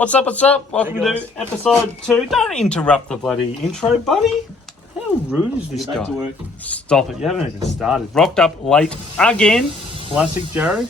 What's up, what's up? Welcome to episode 2. Don't interrupt the bloody intro, buddy. How rude is this guy? Back to work. Stop it, you haven't even started. Rocked up late again. Classic Jared.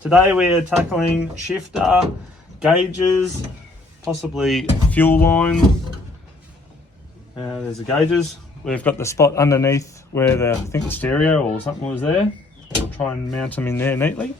Today we are tackling shifter, gauges, possibly fuel line. There's the gauges. We've got the spot underneath where I think the stereo or something was there. We'll try and mount them in there neatly.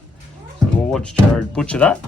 So we'll watch Jared butcher that.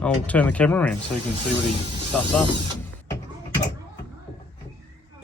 I'll turn the camera around so you can see what he stuffs up.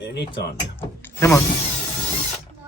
Anytime. Come on. You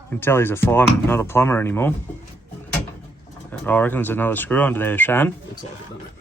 can tell he's a fireman, not a plumber anymore. I reckon there's another screw under there, Shan. Looks like it, doesn't it?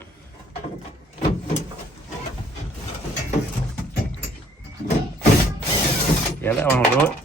Yeah, that one will do it.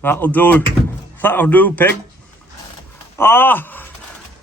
That'll do. That'll do, pig. Oh,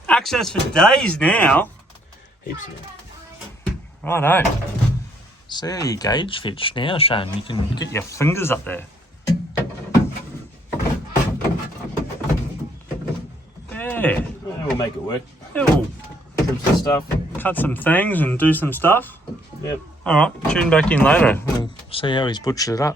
access for days now. Heaps of it. Righto. See how your gauge fits now, Shane. You can get your fingers up there. Yeah. We'll make it work. Yeah, we'll Trim some stuff. cut some things and do some stuff. Yep. Alright, tune back in later. We'll see how he's butchered it up.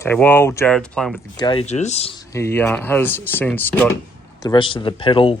Okay, while Jared's playing with the gauges, he has since got the rest of the pedal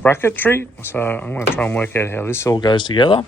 bracketry. So I'm going to try and work out how this all goes together.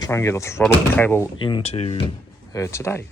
Try and get a throttle cable into her today.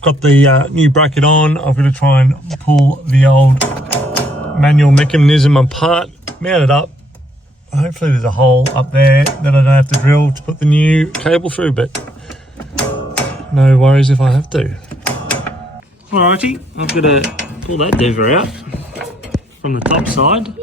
Got the new bracket on. I'm going to try and pull the old manual mechanism apart, mount it up. Hopefully there's a hole up there that I don't have to drill to put the new cable through, but no worries if I have to. Alrighty, I've got to pull that dever out from the top side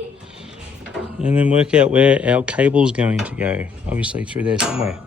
and then work out where our cable's going to go. Obviously through there somewhere.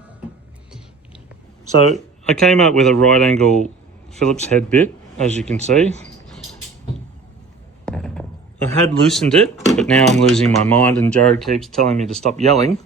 So I came up with a right angle Phillips head bit, as you can see. I had loosened it, but now I'm losing my mind and Jared keeps telling me to stop yelling.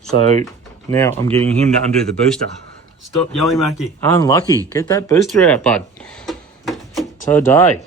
So now I'm getting him to undo the booster. Stop yelling, Mackie. Unlucky. Get that booster out, bud. Today.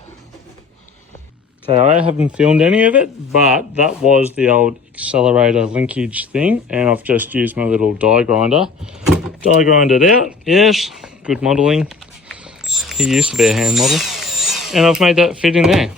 Okay, I haven't filmed any of it, but that was the old accelerator linkage thing, and I've just used my little die grinder. Die grind it out. Yes, good modelling. He used to be a hand model. And I've made that fit in there.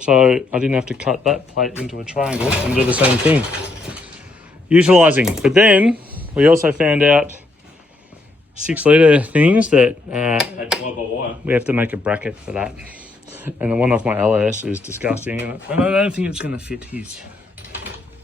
So I didn't have to cut that plate into a triangle and do the same thing. Utilising. But then we also found out 6 litre things that we have to make a bracket for that. And the one off my LS is disgusting. And I don't think it's going to fit his.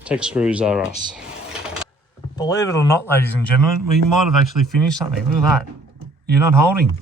Tech screws are us. Believe it or not, ladies and gentlemen, we might have actually finished something. Look at that. You're not holding.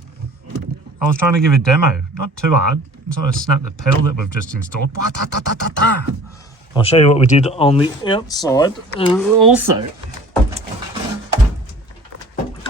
I was trying to give a demo. Not too hard. So I snapped the pedal that we've just installed. I'll show you what we did on the outside also.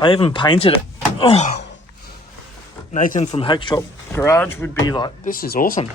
I even painted it. Oh. Nathan from Hack Shop Garage would be like, this is awesome.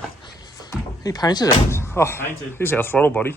He painted it. Oh, painted. Here's our throttle body.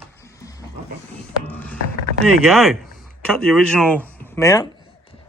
There you go. Cut the original mount,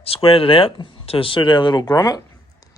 squared it out to suit our little grommet.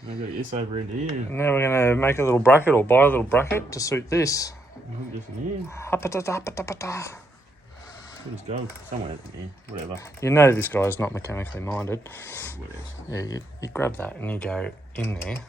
I've got this over in here. And now we're going to make a little bracket or buy a little bracket to suit this. We'll just go somewhere in here, whatever. You know this guy's not mechanically minded. Whatever. Yeah, you grab that and you go in there.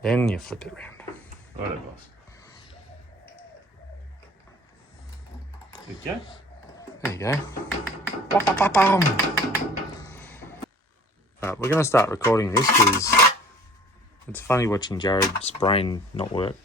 Then you flip it around. Righto, boss. Okay. There you go. Right, we're going to start recording this because it's funny watching Jared's brain not work.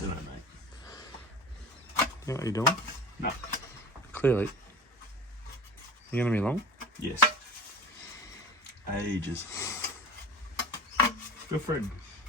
Don't know, mate. You know what you're doing? No. Clearly. You're going to be long? Yes. Ages. Go for it.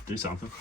Do something.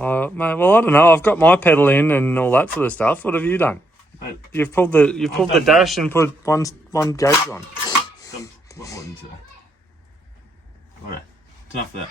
Mate, well, I don't know. I've got my pedal in and all that sort of stuff. What have you done? Mate, You've pulled the dash and put one gauge on. what happened today? Alright. Enough of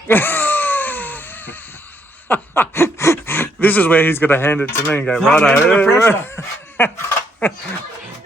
that. This is where he's going to hand it to me and go, Under the righto. pressure.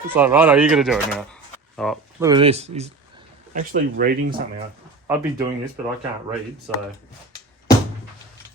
It's like, righto, you're going to do it now. Oh, look at this. He's actually reading something. I'd be doing this, but I can't read, so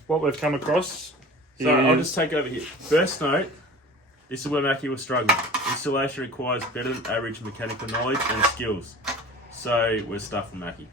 what we've come across So I'll just take it over here. First note This is where Mackie was struggling. Installation requires better than average mechanical knowledge and skills. So we're stuffed for Mackie.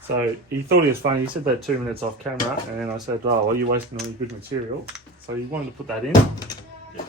So he thought he was funny. He said that 2 minutes off camera, and then I said, "Oh, well, you're wasting all your good material." So he wanted to put that in. Yeah.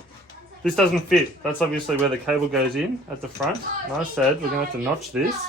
This doesn't fit. That's obviously where the cable goes in at the front. And I said we're going to have to notch this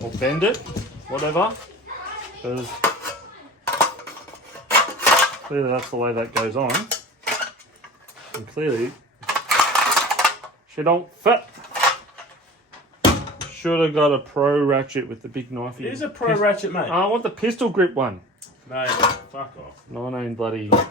or bend it, whatever, because clearly that's the way that goes on. And clearly, she don't fit. Should have got a pro ratchet with the big knife. It is a pro ratchet, mate. I want the pistol grip one. Mate, fuck off. 19 bloody. What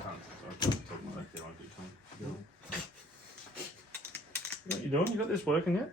you doing? You got this working yet?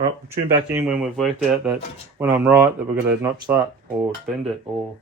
Alright, we'll tune back in when we've worked out that when I'm right that we're going to notch that or bend it or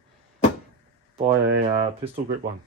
buy a pistol grip one.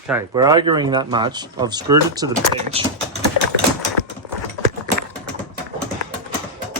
Okay, we're arguing that much. I've screwed it to the bench.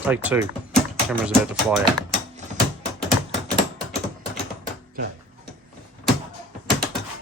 Take 2. Camera's about to fly out. Okay.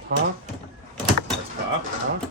Park. That's park. Park.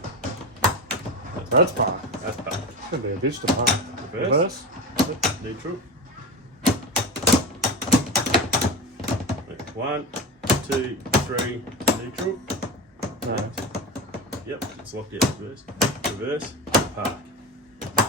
That's park. That's park. It's going to be a bitch to park. Reverse. Neutral. 1, 2, 3, neutral. No. Yep, it's locked out. Reverse. Reverse. Park.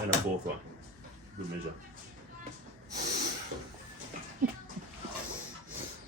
And a 4th one. Good measure.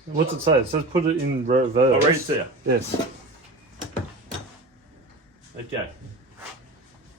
What's it say? It says put it in reverse. I'll read it to you. Yes. Okay.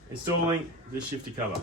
Installing the shifter cover.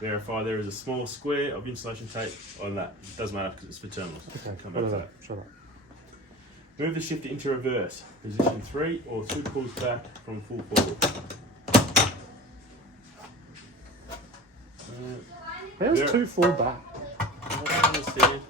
Verify there is a small square of insulation tape on that. It doesn't matter because it's for terminals. Okay, Come back to that. Shut up. Move the shifter into reverse. Position 3 or 2 pulls back from full forward. How's 2 fall back? I don't understand.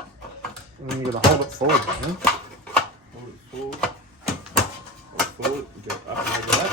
And then you got to hold it forward, man. Hold it forward. Hold it forward. You go up and over that.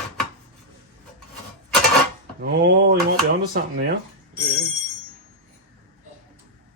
Oh, you might be onto something now. Yeah.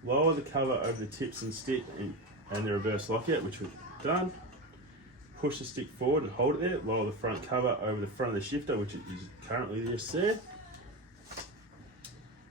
Lower the cover over the tips and stick and the reverse lockout, which we've done. Push the stick forward and hold it there. Lower the front cover over the front of the shifter, which is currently just there.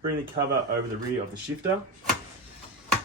Bring the cover over the rear of the shifter. Like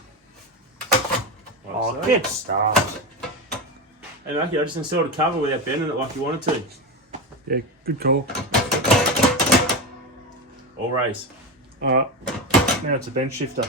Oh, so. get started. Hey, Mackie, I just installed a cover without bending it like you wanted to. Yeah, good call. All race. Alright, now it's a bench shifter.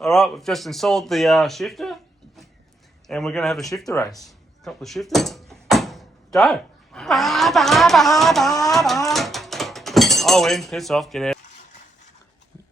Alright, we've just installed the shifter. And we're going to have a shifter race. A couple of shifters. Go! I'll win. Piss off. Get out.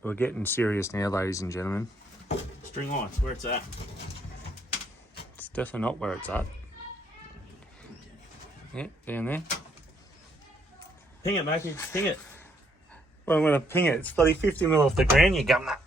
We're getting serious now, ladies and gentlemen. String lines, where it's at. It's definitely not where it's at. Yeah, down there. Ping it, Mackie. Ping it. Well, I'm going to ping it. It's bloody 50 mil off the ground, you gumnut.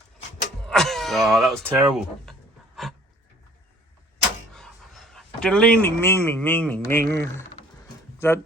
Oh, that was terrible. Ding, ding, ding, ding, ding, ding. Does that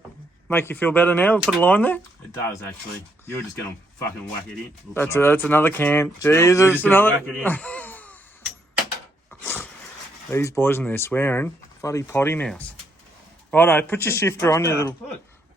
make you feel better now? Put a line there? It does, actually. You were just going to fucking whack it in. Oops, That's sorry. that's another can. You're Jesus, just gonna whack another. it in. These boys and they're swearing. Bloody potty mouse. Righto, put your shifter on, you little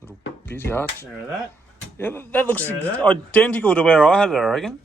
Look, busy ass. there of that. Yeah, that looks There, that. identical to where I had it, I reckon.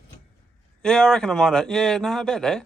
Yeah, I reckon I might have. Yeah, no, about there.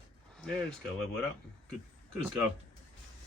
Yeah, just go level it up. Good as go.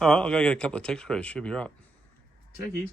Alright, I'll go get a couple of tech screws. Should be right. Techies.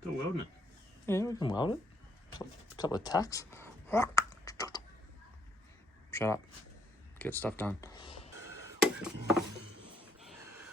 Still welding it. Yeah, we can weld it. A couple of tacks. Shut up. Get stuff done.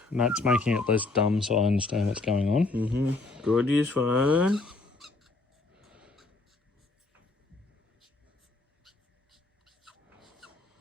Matt's making it less dumb so I understand what's going on. Mm-hmm. Good use phone.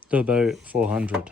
Turbo 400.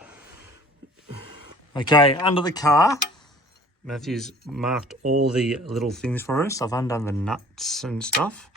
Okay, under the car, Matthew's marked all the little things for us. I've undone the nuts and stuff.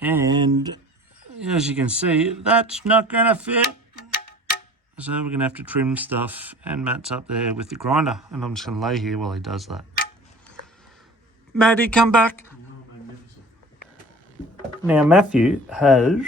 And as you can see, that's not going to fit. So we're going to have to trim stuff. And Matt's up there with the grinder. And I'm just going to lay here while he does that. Matty, come back. Now, Matthew has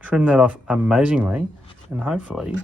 trimmed that off amazingly. And hopefully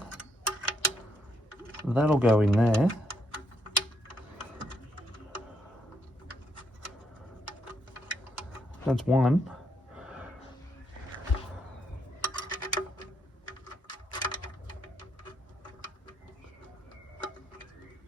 That'll go in there. That's one.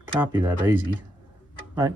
Can't be that easy. Mate,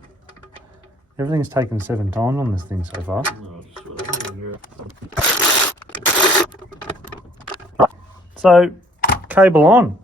everything's taken 7 times on this thing so far. So, cable on.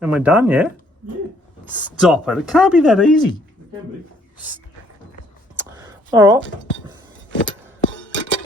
And we're done, yeah? Yeah. Stop it. It can't be that easy. It can be. Alright.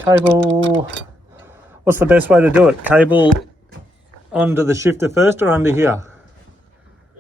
Cable. What's the best way to do it? Cable onto the shifter first or under here?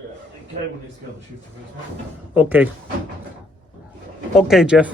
Yeah, I think cable needs to go on the shifter first, mate. Okay. Okay, Jeff.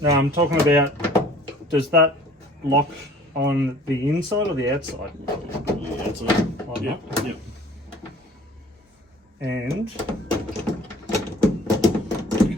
No, I'm talking about, does that lock on the inside or the outside? The outside. Like Yep, that? yep. And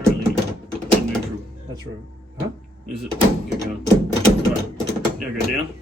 Currently in neutral. that's right. Huh? Is it? Keep going. Right. Now go down.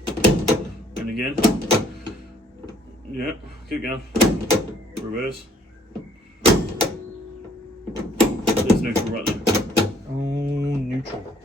And again. Yeah, keep going. Reverse. There's neutral right there. Oh, neutral.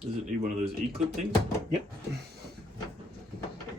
Does it need one of those E-clip things? Yep.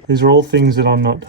These are all things that I'm not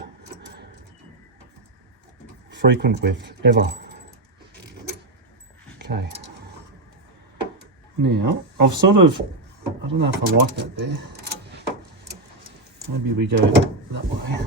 frequent with, ever. Okay. Now, I've sort of, I don't know if I like that there. Maybe we go that way.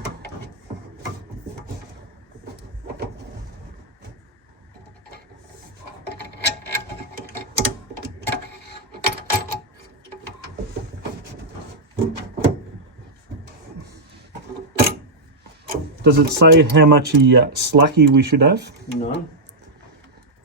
Does it say how much slacky we should have? No.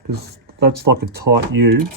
Because that's like a tight U.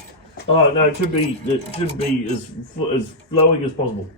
Oh no, it should be as flowing as possible.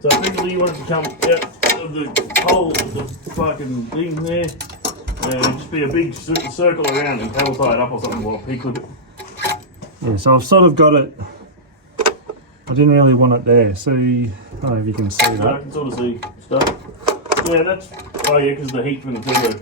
So effectively you want it to come out of the hole of the fucking thing there and just be a big circle around and cable tie it up or something while he clip it. Yeah, so I've sort of got it. I didn't really want it there. See, I don't know if you can see I that. can sort of see stuff. Yeah, that's, oh yeah, because the heat from the turbo.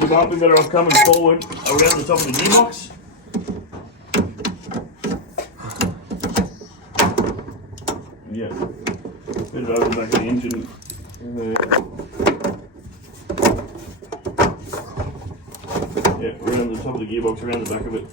You might be better off coming forward around the top of the gearbox. Yeah, put it over the back of the engine. Yeah, around the top of the gearbox, around the back of it.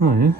Oh yeah.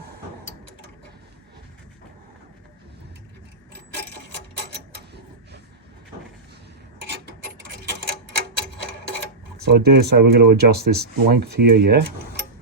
So I dare say we're going to adjust this length here, yeah?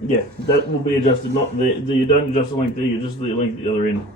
Yeah, that will be adjusted. Not you don't adjust the length there. You adjust the length at the other end.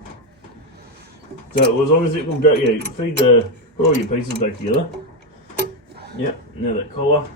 So as long as it will go, yeah, put all your pieces back together. Yep. Now that collar.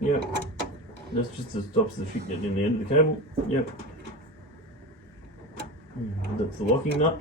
Yep. That's just the stops the shit getting in the end of the cable. Yep. That's the locking nut.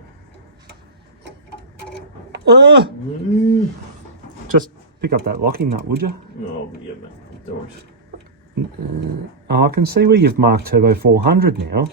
Just pick up that locking nut, would you? Oh, yeah, man. Don't worry. Oh, I can see where you've marked Turbo 400 now.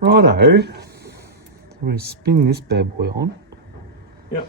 Righto. So we spin this bad boy on. Yep.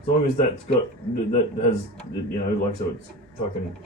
As long as that's got, that has, you know, like, so it's fucking...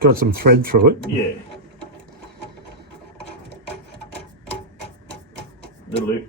Got some thread through it. Yeah. That'll do.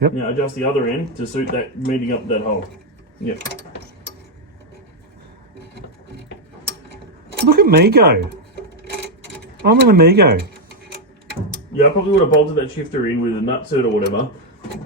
Yep. Now adjust the other end to suit that, meeting up that hole. Yep. Look at me go. I'm an amigo. Yeah, I probably would have bolted that shifter in with a nutset or whatever,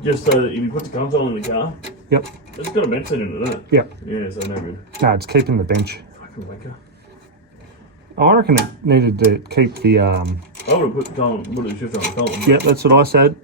just so that if you put the console in the car, Yep. it's got a vent seat in it, doesn't it? Yep. Yeah, so no good. No, it's keeping the bench. Fucking wanker. I reckon it needed to keep the I would have put the shifter on the column. Yep, that's what I said.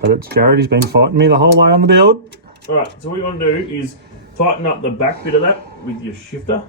But it's Jared, he's been fighting me the whole way on the build. Alright, so what you want to do is tighten up the back bit of that with your shifter.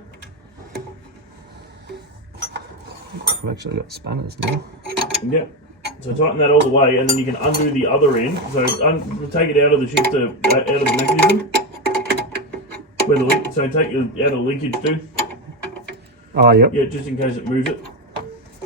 I've actually got spanners now. Yep. So tighten that all the way, and then you can undo the other end. So take it out of the shifter, out of the mechanism. Where the link, so take it out of the linkage too. Oh, yep. Yeah, just in case it moves it.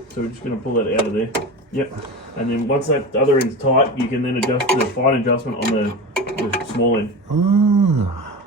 So we're just going to pull that out of there. Yep. And then once that other end's tight, you can then adjust the fine adjustment on the small end. Ah.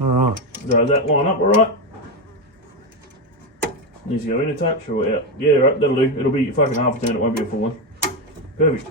Alright. Does that line up alright? Needs to go in a touch or out. Yeah, right, that'll do. It'll be fucking half a turn, it won't be a full one. Perfect.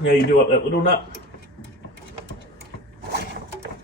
Now you do up that little nut.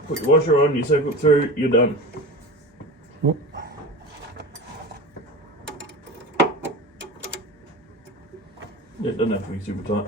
Put your washer on, you circle it through, you're done. Whoop. Yeah, it doesn't have to be super tight.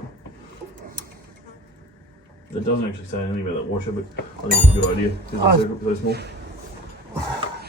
It doesn't actually say anything about that washer, but I think it's a good idea because the circuit's so small.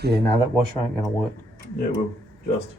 Yeah, no, that washer ain't going to work. Yeah, it will. Just.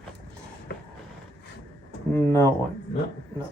No, it won't. No. No.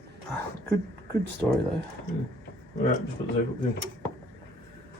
Good story, though. Alright, just put the circle in.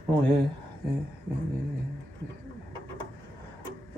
Oh, yeah.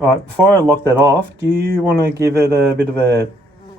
Alright, before I lock that off, do you want to give it a bit of a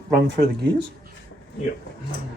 run through the gears? Yep.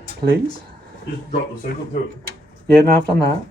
Please? Just drop the circle through it. Yeah, no, I've done that.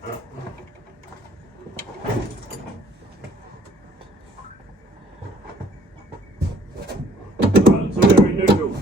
Alright, so every neutral.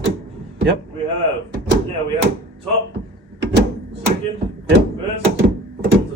Yep. We have top, second, Yep. first, as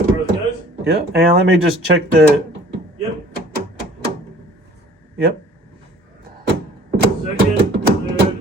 far as it goes. Yep. And let me just check the... Yep. Yep. Second, third,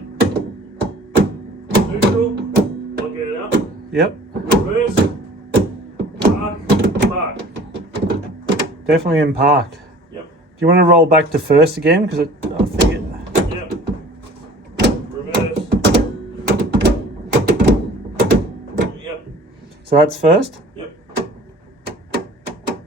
neutral, lock it up. Yep. Reverse, park. Definitely in park. Yep. Do you want to roll back to first again? Because I think it... Yep. Reverse. Yep. So that's first? Yep.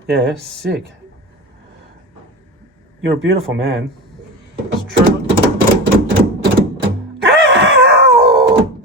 Yeah, sick. You're a beautiful man. It's true. Ow!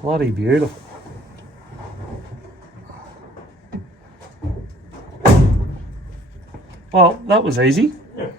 Bloody beautiful. Well, that was easy. Yeah.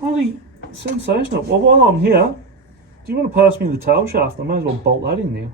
Bloody sensational. Well, while I'm here, do you want to pass me the tail shaft? I might as well bolt that in there.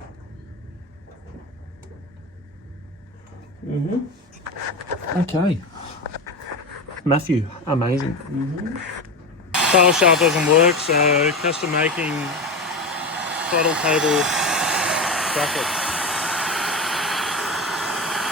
Okay. Matthew, amazing. Tail shaft doesn't work, so custom making throttle cable bracket.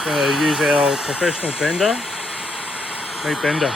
Going to use our professional bender. Meet Bender.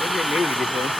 Maybe I'm moving a good one.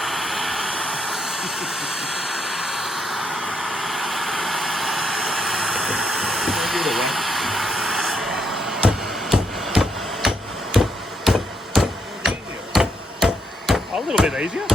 A little bit easier.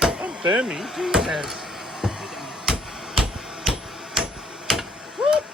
Don't burn me, Jesus. Whoop.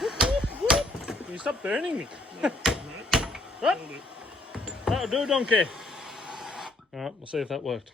Whoop, whoop, whoop. Can you stop burning me? What? That'll do, donkey. Alright, we'll see if that worked.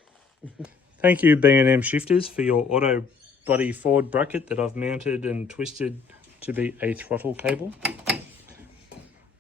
Thank you, B&M Shifters, for your auto bloody forward bracket that I've mounted and twisted to be a throttle cable.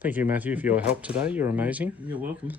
Thank you, Matthew, for your help today. You're amazing. You're welcome.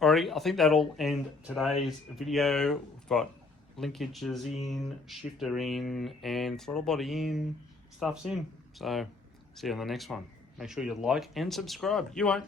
Alrighty, I think that'll end today's video. We've got linkages in, shifter in, and throttle body in. Stuff's in. So, see you on the next one. Make sure you like and subscribe. You won't.